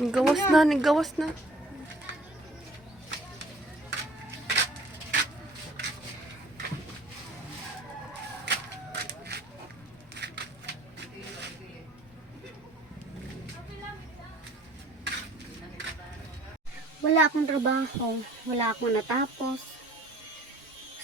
Nagawas na, nagawas na. Wala akong trabaho, wala akong natapos.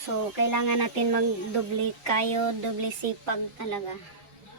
So, kailangan natin magdoble kayo, doble sipag talaga.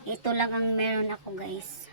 Ito lang ang meron ako, guys.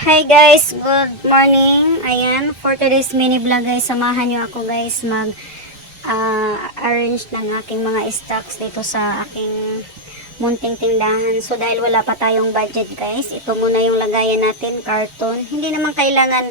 Hi guys, good morning. Ayan, for today's mini vlog guys, samahan nyo ako guys mag arrange ng aking mga stocks dito sa aking munting tindahan. So, dahil wala pa tayong budget guys, ito muna yung lagayan natin, karton. Hindi naman kailangan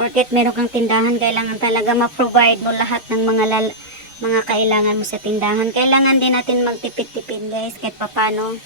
porket meron kang tindahan, kailangan talaga ma-provide mo lahat ng mga kailangan mo sa tindahan. Kailangan din natin magtipid-tipid guys, kahit papano.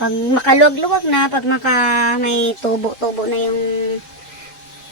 Pag makaluwag-luwag na, pag may tubo-tubo na yung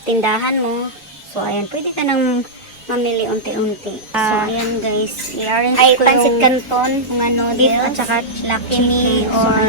tindahan mo, so ayan, pwede ka nang mamili unti-unti. So ayan guys, i-arrange ko pansit canton, kung ano, beef at saka chicken, or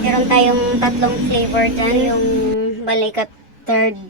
meron tayong tatlong flavor dyan, yung balikat third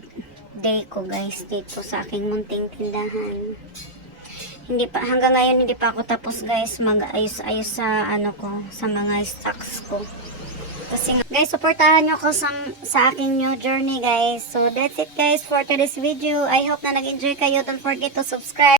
day ko guys dito sa aking munting tindahan. Hanggang ngayon hindi pa ako tapos guys mag-ayos-ayos sa sa mga stocks ko. Kasi guys, supportahan nyo ako sa aking new journey guys. So that's it guys for today's video. I hope na nag-enjoy kayo. Don't forget to subscribe.